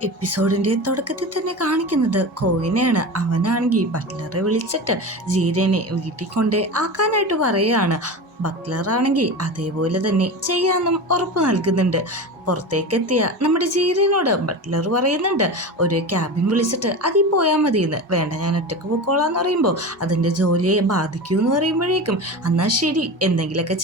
എപ്പിസോഡിന്റെ തുടക്കത്തിൽ തന്നെ കാണിക്കുന്നത് കോയിനെയാണ്. അവനാണെങ്കിൽ ബട്ട്ലറെ വിളിച്ചിട്ട് ജീരനെ വീട്ടിൽ കൊണ്ട് ആക്കാനായിട്ട് പറയുകയാണ്. ബട്ട്ലറാണെങ്കിൽ അതേപോലെ തന്നെ ചെയ്യാമെന്നും ഉറപ്പ് നൽകുന്നുണ്ട്. പുറത്തേക്കെത്തിയ നമ്മുടെ ജീരനോട് ബട്ട്ലർ പറയുന്നുണ്ട്, ഒരു ക്യാബിൻ വിളിച്ചിട്ട് അതിൽ പോയാൽ മതിയെന്ന്. വേണ്ട, ഞാൻ ഒറ്റക്ക് പോയിക്കോളാന്ന് പറയുമ്പോൾ അതിൻ്റെ ജോലിയെ ബാധിക്കുമെന്ന് പറയുമ്പോഴേക്കും എന്നാൽ ശരി എന്തെങ്കിലുമൊക്കെ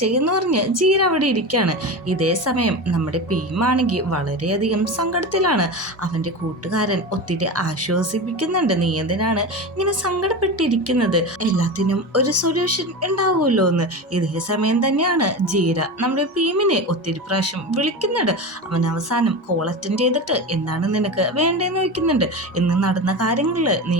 ചെയ്യുമെന്ന് പറഞ്ഞ് ജീര അവിടെ ഇരിക്കുകയാണ്. ഇതേ സമയം നമ്മുടെ പീമാണെങ്കിൽ വളരെയധികം സങ്കടത്തിലാണ്. അവൻ്റെ കൂട്ടുകാരൻ ഒത്തിരി ആശ്വസിപ്പിക്കുന്നുണ്ട്. നീ എന്തിനാണ് ഇങ്ങനെ സങ്കടപ്പെട്ടിരിക്കുന്നത്, എല്ലാത്തിനും ഒരു സൊല്യൂഷൻ ഉണ്ടാവുമല്ലോ എന്ന്. ഇതേ സമയം തന്നെയാണ് ജീര നമ്മുടെ പീമിനെ ഒത്തിരി പ്രാവശ്യം വിളിക്കുന്നുണ്ട്. അവൻ അവസാനം കോൾ അറ്റൻഡ് ചെയ്തിട്ട് എന്താണ് നിനക്ക് വേണ്ടതെന്ന് ചോദിക്കുന്നുണ്ട്. ഇന്ന് നടന്ന കാര്യങ്ങളിൽ നീ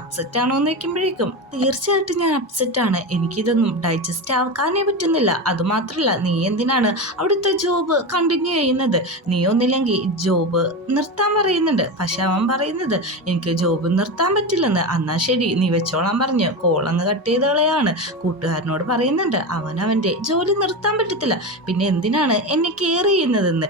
അപ്സെറ്റ് ആണോ എന്ന് ചോദിക്കുമ്പോഴേക്കും തീർച്ചയായിട്ടും ഞാൻ അപ്സെറ്റ് ആണ്, എനിക്കിതൊന്നും ഡൈജസ്റ്റ് ആക്കാനേ പറ്റുന്നില്ല. അതുമാത്രമല്ല, നീ എന്തിനാണ് അവിടുത്തെ ജോബ് കണ്ടിന്യൂ ചെയ്യുന്നത്, നീ ഒന്നില്ലെങ്കിൽ ജോബ് നിർത്താൻ പറയുന്നുണ്ട്. പക്ഷെ അവൻ പറയുന്നത് എനിക്ക് ജോബ് നിർത്താൻ പറ്റില്ലെന്ന്. എന്നാ ശരി നീ വെച്ചോളാൻ പറഞ്ഞ് കോളങ്ങ് കട്ട് ചെയ്ത് കളയാണ്. കൂട്ടുകാരനോട് പറയുന്നുണ്ട് അവൻ്റെ ജോലി നിർത്താൻ പറ്റത്തില്ല, പിന്നെ എന്തിനാണ് എന്നെ കെയർ ചെയ്യുന്നതെന്ന്.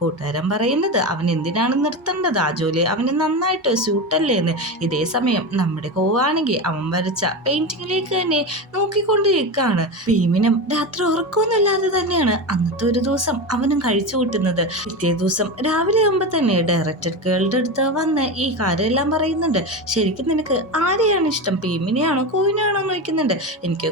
കൂട്ടുകാരൻ പറയുന്നത് അവൻ എന്തിനാണ് നിർത്തേണ്ടത്, ആ ജോലി അവന് നന്നായിട്ട് സ്യൂട്ടല്ലേ എന്ന്. ഇതേ സമയം നമ്മുടെ കോവാണെങ്കിൽ അവൻ വരച്ച പെയിന്റിങ്ങിലേക്ക് തന്നെ നോക്കിക്കൊണ്ടിരിക്കുകയാണ്. ഭീമിനും രാത്രി ഉറക്കമൊന്നുമില്ലാതെ തന്നെയാണ് അന്നത്തെ ഒരു ദിവസം അവനും കഴിച്ചു കൂട്ടുന്നത്. പിറ്റേ ദിവസം രാവിലെ ആകുമ്പോൾ തന്നെ ഡയറക്ടർ ഗേളുടെ അടുത്ത് വന്ന് ഈ കാര്യമെല്ലാം പറയുന്നുണ്ട്. ശരിക്കും നിനക്ക് ആരെയാണ് ഇഷ്ടം, ഭീമിനെയാണോ കോയിനാണോ എന്ന് ചോദിക്കുന്നുണ്ട്. എനിക്ക്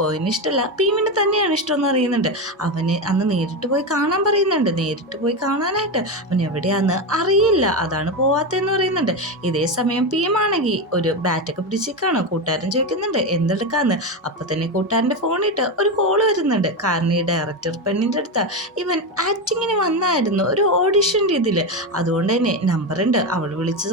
കോയിന് ഇഷ്ടമല്ല, ഭീമിനെ തന്നെയാണ് ഇഷ്ടം എന്ന് അറിയുന്നുണ്ട്. അവന് അന്ന് നേരിട്ട് പോയി കാണാൻ പറയുന്നുണ്ട്. നേരിട്ട് പോയി കാണാനായിട്ട് അവൻ എവിടെയാന്ന് അറിയില്ല, അതാണ് പോവാത്തെന്ന് പറയുന്നുണ്ട്. ഇതേ സമയം ഭീമാണെങ്കിൽ ഒരു ബാറ്റൊക്കെ പിടിച്ചിരിക്കുകയാണ്. കൂട്ടുകാരൻ ചോദിക്കുന്നുണ്ട് എന്തെടുക്കാന്ന്. അപ്പൊ തന്നെ കൂട്ടുകാരൻ്റെ ഫോണിട്ട് ഒരു കോള് വരുന്നുണ്ട്. കാരണം ഈ ഡയറക്ടർ പെണ്ണിൻ്റെ അടുത്ത് ഇവൻ ആക്ടിങ്ങിന് വന്നായിരുന്നു, ഒരു ഓഡിഷൻ രീതിയിൽ. അതുകൊണ്ട് തന്നെ നമ്പറുണ്ട്, അവൾ വിളിച്ച്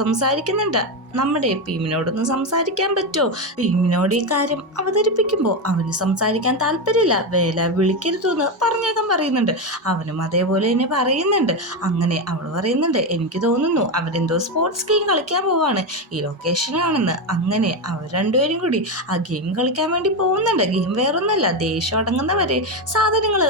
സംസാരിക്കുന്നുണ്ട്. നമ്മുടെ ഭീമിനോടൊന്ന് സംസാരിക്കാൻ പറ്റുമോ, ഭീമിനോട് ഈ കാര്യം അവതരിപ്പിക്കുമ്പോൾ അവന് സംസാരിക്കാൻ താല്പര്യമില്ല, വേല വിളിക്കരുതെന്ന് പറഞ്ഞേക്കാൻ പറയുന്നുണ്ട്. അവനും അതേപോലെ തന്നെ പറയുന്നുണ്ട്. അങ്ങനെ അവൾ പറയുന്നുണ്ട് എനിക്ക് തോന്നുന്നു അവരെന്തോ സ്പോർട്സ് ഗെയിം കളിക്കാൻ പോവാണ്, ഈ ലൊക്കേഷനാണെന്ന്. അങ്ങനെ അവർ രണ്ടുപേരും കൂടി ആ ഗെയിം കളിക്കാൻ വേണ്ടി പോകുന്നുണ്ട്. ഗെയിം വേറൊന്നുമല്ല, ദേഷ്യം അടങ്ങുന്നവരെ സാധനങ്ങൾ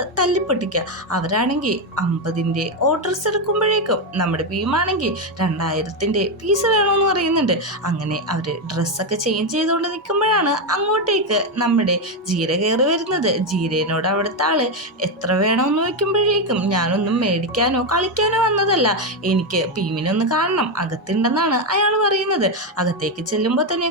തല്ലിപ്പൊട്ടിക്കുക. അവരാണെങ്കിൽ 50ന്റെ ഓർഡേഴ്സ് എടുക്കുമ്പോഴേക്കും നമ്മുടെ ഭീമാണെങ്കിൽ 2000ന്റെ പീസ് വേണമെന്ന് പറയുന്നുണ്ട്. അങ്ങനെ അവർ ഡ്രസ്സൊക്കെ ചേഞ്ച് ചെയ്തുകൊണ്ട് നിൽക്കുമ്പോഴാണ് അങ്ങോട്ടേക്ക് നമ്മുടെ ജീര കയറി വരുന്നത്. ജീരേനോട് അവിടുത്തെ ആള് എത്ര വേണമെന്ന് ചോദിക്കുമ്പോഴേക്കും ഞാനൊന്നും മേടിക്കാനോ കളിക്കാനോ വന്നതല്ല, എനിക്ക് ഭീമിനൊന്ന് കാണണം, അകത്തുണ്ടെന്നാണ് അയാൾ പറയുന്നത്. അകത്തേക്ക് ചെല്ലുമ്പോൾ തന്നെ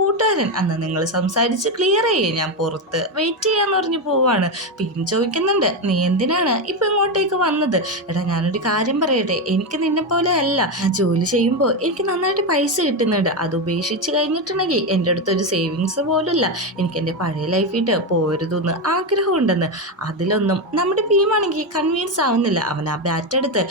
കൂട്ടുകാരൻ അന്ന് നിങ്ങൾ സംസാരിച്ച് ക്ലിയർ ചെയ്യേ, ഞാൻ പുറത്ത് വെയിറ്റ് ചെയ്യാന്ന് പറഞ്ഞു പോവാണ്. ഭീം ചോദിക്കുന്നുണ്ട് നീ എന്തിനാണ് ഇപ്പൊ ഇങ്ങോട്ടേക്ക് വന്നത്. എടാ ഞാനൊരു കാര്യം പറയട്ടെ, എനിക്ക് നിന്നെ പോലെ അല്ല, ഞാൻ ജോലി ചെയ്യുമ്പോൾ എനിക്ക് നന്നായിട്ട് പൈസ കിട്ടുന്നുണ്ട്, അത് ഉപേക്ഷിച്ച് കഴിഞ്ഞിട്ടുണ്ടെങ്കിൽ എൻ്റെ അടുത്തൊരു സേവിങ്സ് പോലുമില്ല, എനിക്ക് എൻ്റെ പഴയ ലൈഫിട്ട് പോരുതെന്ന് ആഗ്രഹമുണ്ടെന്ന്. അതിലൊന്നും നമ്മുടെ ഭീമാണെങ്കിൽ കൺവീൻസ് ആവുന്നില്ല. അവൻ ആ ബാറ്റ് എടുത്ത്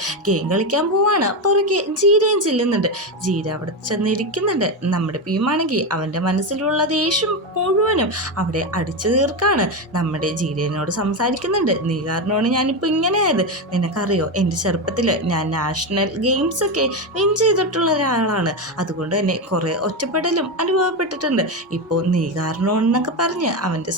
ഗെയിം കളിക്കാൻ പോവാണ്. പുറകെ ജീരയും ചെല്ലുന്നുണ്ട്. ജീര അവിടെ ചെന്നിരിക്കുന്നുണ്ട്. നമ്മുടെ ഭീമാണെങ്കിൽ അവൻ്റെ മനസ്സിലുള്ള ദേഷ്യം മുഴുവനും അവിടെ അടിച്ചു തീർക്കാണ്. നമ്മുടെ ജീരേനോട് സംസാരിക്കുന്നുണ്ട്. നീ കാരണമാണ് ഞാനിപ്പോൾ ഇങ്ങനെയായത്, നിനക്കറിയോ എൻ്റെ ചെറുപ്പത്തിൽ ഞാൻ നാഷണൽ ഗെയിംസ് ഒക്കെ വിൻ ചെയ്തിട്ടുള്ള ഒരാളാണ്, അതുകൊണ്ട് തന്നെ കുറേ ഒറ്റപ്പെടലും അനുഭവപ്പെട്ടിട്ടുണ്ട്. ഇപ്പോൾ നീ കാരണമെന്നൊക്കെ പറഞ്ഞ് അവൻ്റെ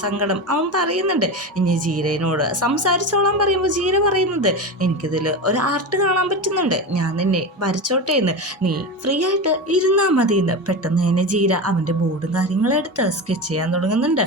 സങ്കടം അവൻ പറയുന്നുണ്ട്. ഇനി ജീരേനോട് സംസാരിച്ചോളാൻ പറയുമ്പോൾ ജീര പറയുന്നത് എനിക്കിതിൽ ഒരു ആർട്ട് കാണാൻ പറ്റുന്നുണ്ട്, ഞാൻ നിന്നെ വരച്ചോട്ടെ എന്ന്, നീ ഫ്രീ ആയിട്ട് ഇരുന്നാൽ മതി എന്ന്. പെട്ടെന്ന് തന്നെ ജീര അവൻ്റെ ബോർഡും കാര്യങ്ങളും എടുത്ത് സ്കെച്ച് ചെയ്യാൻ തുടങ്ങുന്നുണ്ട്.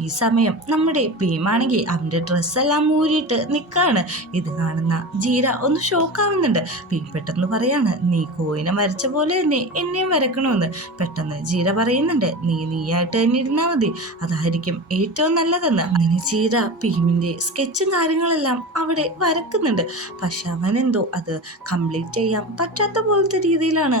ഈ സമയം നമ്മുടെ ഭീമാണെങ്കിൽ അവൻ്റെ ഡ്രസ്സെല്ലാം ഊരിയിട്ട് നിൽക്കുകയാണ്. ഇത് കാണുന്ന ജീര ഒന്ന് ഷോക്കാവുന്നുണ്ട്. ഭീം പെട്ടെന്ന് പറയാണ് നീ കോയിനെ വരച്ച പോലെ തന്നെ എന്നെയും വരക്കണമെന്ന്. പെട്ടെന്ന് ജീര പറയുന്നുണ്ട് നീയായിട്ട് തന്നെ ഇരുന്നാൽ മതി, അതായിരിക്കും ഏറ്റവും നല്ലതെന്ന്. അങ്ങനെ ജീര ഭീമിൻ്റെ സ്കെച്ചും കാര്യങ്ങളെല്ലാം അവിടെ വരക്കുന്നുണ്ട്. പക്ഷെ അവനെന്തോ അത് കംപ്ലീറ്റ് ചെയ്യാൻ പറ്റാത്ത പോലത്തെ രീതിയിലാണ്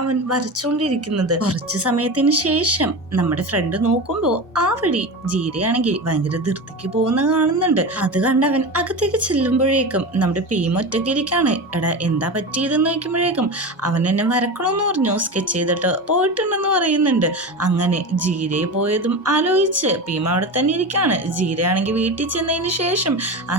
അവൻ വരച്ചുകൊണ്ടിരിക്കുന്നത്. കുറച്ച് സമയത്തിന് ശേഷം നമ്മുടെ ഫ്രണ്ട് നോക്കുമ്പോൾ ആ വഴി ജീരയാണെങ്കിൽ ഭയങ്കര ധൃതിക്ക് പോകുന്ന കാണുന്നുണ്ട്. അത് കണ്ടവൻ അകത്തേക്ക് ചെല്ലുമ്പോഴേക്കും നമ്മുടെ ഭീം ഒറ്റയ്ക്കിരിക്കാണ്. എടാ എന്താ പറ്റിയതെന്ന് ചോദിക്കുമ്പോഴേക്കും അവൻ എന്നെ വരക്കണമെന്ന് പറഞ്ഞു, സ്കെച്ച് ചെയ്തിട്ട് പോയിട്ടുണ്ടെന്ന് പറയുന്നുണ്ട്. അങ്ങനെ ജീരയെ പോയതും ആലോചിച്ച് ഭീം അവിടെ തന്നെ ഇരിക്കാണ്. ജീരയാണെങ്കിൽ വീട്ടിൽ ചെന്നതിന് ശേഷം ആ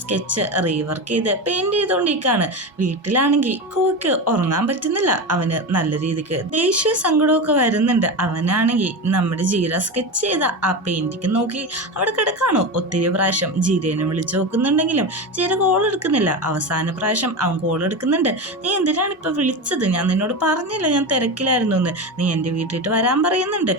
സ്കെച്ച് റീവർക്ക് ചെയ്ത് പെയിന്റ് ചെയ്തുകൊണ്ടിരിക്കുകയാണ്. വീട്ടിലാണെങ്കിൽ കോയ്ക്ക് ഉറങ്ങാൻ പറ്റുന്നില്ല. അവന് നല്ല രീതിക്ക് ദേഷ്യ സങ്കടമൊക്കെ വരുന്നുണ്ട്. അവനാണെങ്കിൽ നമ്മുടെ ജീര സ്കെച്ച് ചെയ്ത ആ പെയിന്റിങ് നോക്കി അവിടെ കിടക്കാണോ. ഒത്തിരി പ്രാവശ്യം ജീരേനെ വിളിച്ചു നോക്കുന്നുണ്ടെങ്കിലും ജീര കോൾ എടുക്കുന്നില്ല. അവസാന പ്രാവശ്യം അവൻ കോൾ എടുക്കുന്നുണ്ട്. നീ എന്തിനാണ് ഇപ്പൊ വിളിച്ചത്? ഞാൻ നിന്നോട് പറഞ്ഞില്ല ഞാൻ തിരക്കിലായിരുന്നു എന്ന്. നീ എൻ്റെ വീട്ടിട്ട് വരാൻ പറയുന്നുണ്ട്.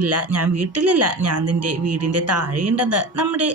ഇല്ല, ഞാൻ വീട്ടിലില്ല, ഞാൻ നിന്റെ വീടിന്റെ താഴെയുണ്ടെന്ന് നമ്മുടെ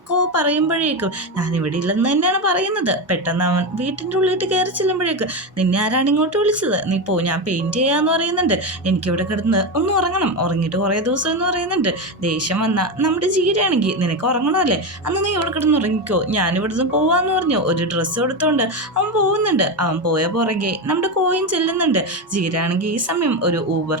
പറയുമ്പോഴേക്കും ഞാൻ ഇവിടെ ഇല്ലെന്ന് തന്നെയാണ് പറയുന്നത്. പെട്ടെന്ന് അവൻ വീട്ടിൻ്റെ ഉള്ളിട്ട് കയറി ചെല്ലുമ്പോഴേക്കും നിന്നെ ആരാണ് ഇങ്ങോട്ട് വിളിച്ചത്? നീ പോ, ഞാൻ പെയിന്റ് ചെയ്യാന്ന് പറയുന്നുണ്ട്. എനിക്കിവിടെ കിടന്ന് ഒന്ന് ഉറങ്ങണം, ഉറങ്ങിയിട്ട് കുറേ ദിവസം എന്ന് പറയുന്നുണ്ട്. ദേഷ്യം വന്ന നമ്മുടെ ജീരയാണെങ്കിൽ നിനക്ക് ഉറങ്ങണമല്ലേ, അന്ന് നീ ഇവിടെ കിടന്ന് ഉറങ്ങിക്കോ, ഞാനിവിടുന്ന് പോവാന്ന് പറഞ്ഞു ഒരു ഡ്രസ്സ് എടുത്തോണ്ട് അവൻ പോകുന്നുണ്ട്. അവൻ പോയ പുറകെ നമ്മുടെ കോയും ചെല്ലുന്നുണ്ട്. ജീരയാണെങ്കിൽ ഈ സമയം ഒരു ഊബർ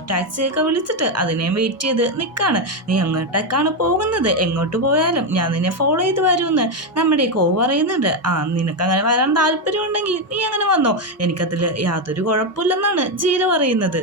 ടാക്സിയൊക്കെ വിളിച്ചിട്ട് അതിനെയും വെയിറ്റ് ചെയ്ത് നിൽക്കാണ്. നീ എങ്ങോട്ടേക്കാണ് പോകുന്നത്? എങ്ങോട്ട് പോയാലും ഞാൻ നിന്നെ ഫോളോ ചെയ്ത് വരുമെന്ന് നമ്മുടെ കോ പറയുന്നുണ്ട്. നിനക്ക് അങ്ങനെ വരാൻ താല്പര്യം ഉണ്ടെങ്കിൽ നീ അങ്ങനെ വന്നോ, എനിക്കതിൽ യാതൊരു കുഴപ്പമില്ലെന്നാണ് ജീര പറയുന്നത്.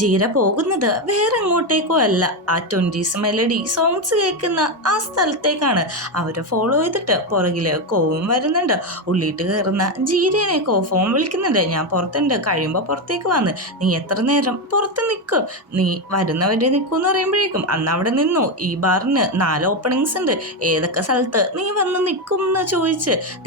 ജീര പോകുന്നത് വേറെ എങ്ങോട്ടേക്കോ അല്ല, ആ 20s മെലഡി സോങ്സ് കേൾക്കുന്ന ആ സ്ഥലത്തേക്കാണ്. അവരെ ഫോളോ ചെയ്തിട്ട് പുറകില് കോവും വരുന്നുണ്ട്. ഉള്ളിട്ട് കയറുന്ന ജീരേനെ കോ ഫോൺ വിളിക്കുന്നുണ്ട്. ഞാൻ പുറത്തുണ്ട്, കഴിയുമ്പോൾ പുറത്തേക്ക് വന്ന്. നീ എത്ര നേരം പുറത്ത് നിൽക്കും? നീ വരുന്നവരെ നിൽക്കുമെന്ന് പറയുമ്പോഴേക്കും അന്ന് അവിടെ നിന്നു, ഈ ബാറിന് 4 ഓപ്പണിങ്സ് ഉണ്ട്, ഏതൊക്കെ സ്ഥലത്ത് നീ വന്ന് നിൽക്കും എന്ന് ചോദിച്ച്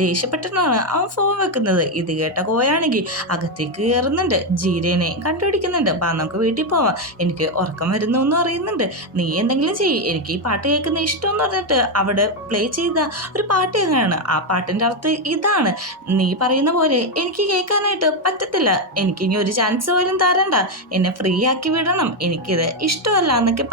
ദേഷ്യപ്പെട്ടിട്ടാണ് അവൻ ഫോൺ വെക്കുന്നത്. ഇത് കേട്ട കോയാണെങ്കിൽ അകത്തേക്ക് കയറുന്നുണ്ട്. ജീരേനെ കണ്ടുപിടിക്കുന്നുണ്ട്. നമുക്ക് വീട്ടിൽ പോവാം, എനിക്ക് ഉറക്കം വരുന്നു എന്ന് പറയുന്നുണ്ട്. നീ എന്തെങ്കിലും ചെയ്യ്, എനിക്ക് ഈ പാട്ട് കേൾക്കുന്ന ഇഷ്ടമെന്ന് പറഞ്ഞിട്ട് അവിടെ പ്ലേ ചെയ്ത ഒരു പാട്ട് കേൾക്കുകയാണ്. ആ പാട്ടിൻ്റെ അർത്ഥം ഇതാണ്: നീ പറയുന്ന പോലെ എനിക്ക് കേൾക്കാനായിട്ട് പറ്റത്തില്ല, എനിക്ക് ഇനി ഒരു ചാൻസ് പോലും തരണ്ട, എന്നെ ഫ്രീ ആക്കി വിടണം, എനിക്കിത് ഇഷ്ടമല്ല എന്നൊക്കെ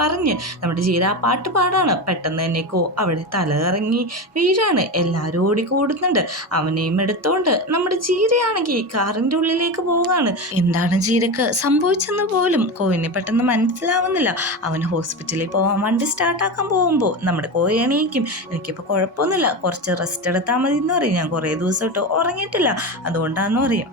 പറഞ്ഞ് നമ്മുടെ ജീര ആ പാട്ട് പാടാണ്. പെട്ടെന്ന് തന്നെ അവിടെ തലകറങ്ങി വീഴാണ്. എല്ലാവരും ഓടിക്കൂടുന്നുണ്ട്. അവനെയും എടുത്തോണ്ട് നമ്മുടെ ജീരയാണെങ്കിൽ കാറിൻ്റെ ഉള്ളിലേക്ക് പോവുകയാണ്. എന്താണ് ജീരക്ക് സംഭവിച്ചെന്ന് പോലും കോയിനെ പെട്ടെന്ന് മനസ്സിലാവുന്നില്ല. അവന് ഹോസ്പിറ്റലിൽ പോകാൻ വണ്ടി സ്റ്റാർട്ടാക്കാൻ പോകുമ്പോൾ നമ്മുടെ കോയി എണീക്കും. എനിക്കിപ്പോൾ കുഴപ്പമൊന്നുമില്ല, കുറച്ച് റെസ്റ്റ് എടുത്താൽ മതി എന്ന് പറയും. ഞാൻ കുറേ ദിവസമായിട്ട് ഉറങ്ങിയിട്ടില്ല, അതുകൊണ്ടാണെന്ന് പറയും.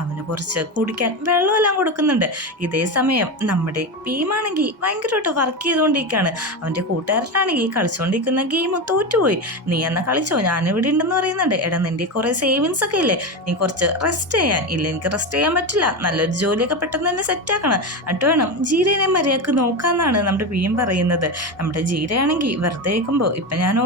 അവന് കുറച്ച് കുടിക്കാൻ വെള്ളമെല്ലാം കൊടുക്കുന്നുണ്ട്. ഇതേ സമയം നമ്മുടെ ഭീമാണെങ്കിൽ ഭയങ്കരമായിട്ട് വർക്ക് ചെയ്തുകൊണ്ടിരിക്കുകയാണ്. അവൻ്റെ കൂട്ടുകാരനാണെങ്കിൽ കളിച്ചുകൊണ്ടിരിക്കുന്ന ഗെയിം തോറ്റുപോയി. നീ എന്നാ കളിച്ചോ, ഞാനിവിടെ ഉണ്ടെന്ന് പറയുന്നുണ്ട്. എടാ, നിൻ്റെ കുറേ സേവിങ്സ് ഒക്കെ ഇല്ലേ, നീ കുറച്ച് റെസ്റ്റ് ചെയ്യാൻ. ഇല്ല, എനിക്ക് റെസ്റ്റ് ചെയ്യാൻ പറ്റില്ല, നല്ലൊരു ജോലിയൊക്കെ പെട്ടെന്ന് തന്നെ സെറ്റാക്കണം, എന്നിട്ട് വേണം ജീരേനെ മര്യാദക്ക് നോക്കാന്നാണ് നമ്മുടെ ഭീം പറയുന്നത്. നമ്മുടെ ജീരയാണെങ്കിൽ വെറുതെ കേൾക്കുമ്പോൾ ഇപ്പം ഞാൻ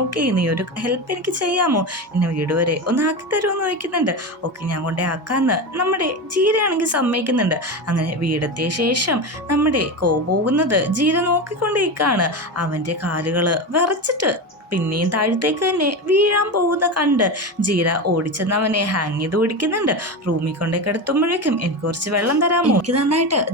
ഓക്കെ, നീ ഒരു ഹെൽപ്പ് എനിക്ക് ചെയ്യാമോ, എന്നെ വീട് വരെ ഒന്ന് ആക്കി തരുമെന്ന് ചോദിക്കുന്നുണ്ട്. ഓക്കെ, ഞാൻ കൊണ്ടേ ആക്കാന്ന് നമ്മുടെ ജീരയാണെങ്കിൽ സമ്മതിക്കുന്നുണ്ട്. അങ്ങനെ വീടെത്തിയ ശേഷം നമ്മുടെ പോകുന്നത് ജീര നോക്കിക്കൊണ്ടിരിക്കുകയാണ്. അവൻ്റെ കാലുകൾ വിറച്ചിട്ട് പിന്നെയും താഴത്തേക്ക് തന്നെ വീഴാൻ പോകുന്ന കണ്ട് ജീര ഓടിച്ചെന്ന് അവനെ ഹാങ് ചെയ്ത് പിടിക്കുന്നുണ്ട്. റൂമിൽ കൊണ്ടേ കിടത്തുമ്പോഴേക്കും എനിക്ക് കുറച്ച് വെള്ളം തരാമോ, എനിക്ക് നന്നായിട്ട്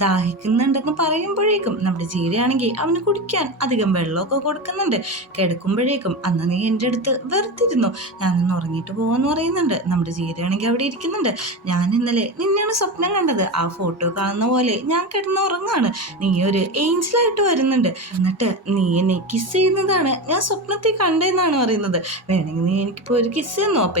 ദാഹിക്കുന്നുണ്ടെന്ന് പറയുമ്പോഴേക്കും നമ്മുടെ ജീരയാണെങ്കിൽ അവന് കുടിക്കാൻ അധികം വെള്ളമൊക്കെ കൊടുക്കുന്നുണ്ട്. കിടക്കുമ്പോഴേക്കും അന്ന് നീ എൻ്റെ അടുത്ത് വെറുത്തിരുന്നു, ഞാനൊന്ന് ഉറങ്ങിയിട്ട് പോകാമെന്ന് പറയുന്നുണ്ട്. നമ്മുടെ ജീരയാണെങ്കിൽ അവിടെ ഇരിക്കുന്നുണ്ട്. ഞാൻ ഇന്നലെ നിന്നെയാണ് സ്വപ്നം കണ്ടത്, ആ ഫോട്ടോ കാണുന്ന പോലെ ഞാൻ കിടന്ന് ഉറങ്ങാണ്, നീ ഒരു ഏഞ്ചലായിട്ട് വരുന്നുണ്ട്, എന്നിട്ട് നീ എന്നെ കിസ് ചെയ്യുന്നതാണ് ഞാൻ സ്വപ്നത്തിൽ കണ്ടെന്നാണ് പറയുന്നത്. വേണമെങ്കിൽ നീ എനിക്കിപ്പോൾ ഒരു കിസ് തന്നോ, അപ്പം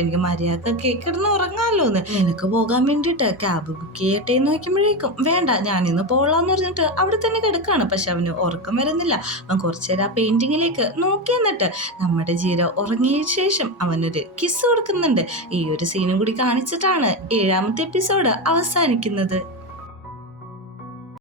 എനിക്ക് മര്യാദക്കൊക്കെ കിടന്ന് ഉറങ്ങാമല്ലോ എന്ന്. നിനക്ക് പോകാൻ വേണ്ടിയിട്ട് ക്യാബ് ബുക്ക് ചെയ്യട്ടെ എന്ന് നോക്കുമ്പോഴേക്കും വേണ്ട, ഞാനിന്ന് പോകാമെന്ന് പറഞ്ഞിട്ട് അവിടെ തന്നെ കിടക്കുകയാണ്. പക്ഷെ അവന് ഉറക്കം വരുന്നില്ല. അവൻ കുറച്ചു നേരം ആ പെയിന്റിങ്ങിലേക്ക് നോക്കി എന്നിട്ട് നമ്മുടെ ജീര ഉറങ്ങിയ ശേഷം അവനൊരു കിസ് കൊടുക്കുന്നുണ്ട്. ഈ ഒരു സീനും കൂടി കാണിച്ചിട്ടാണ് 7ാമത്തെ എപ്പിസോഡ് അവസാനിക്കുന്നത്.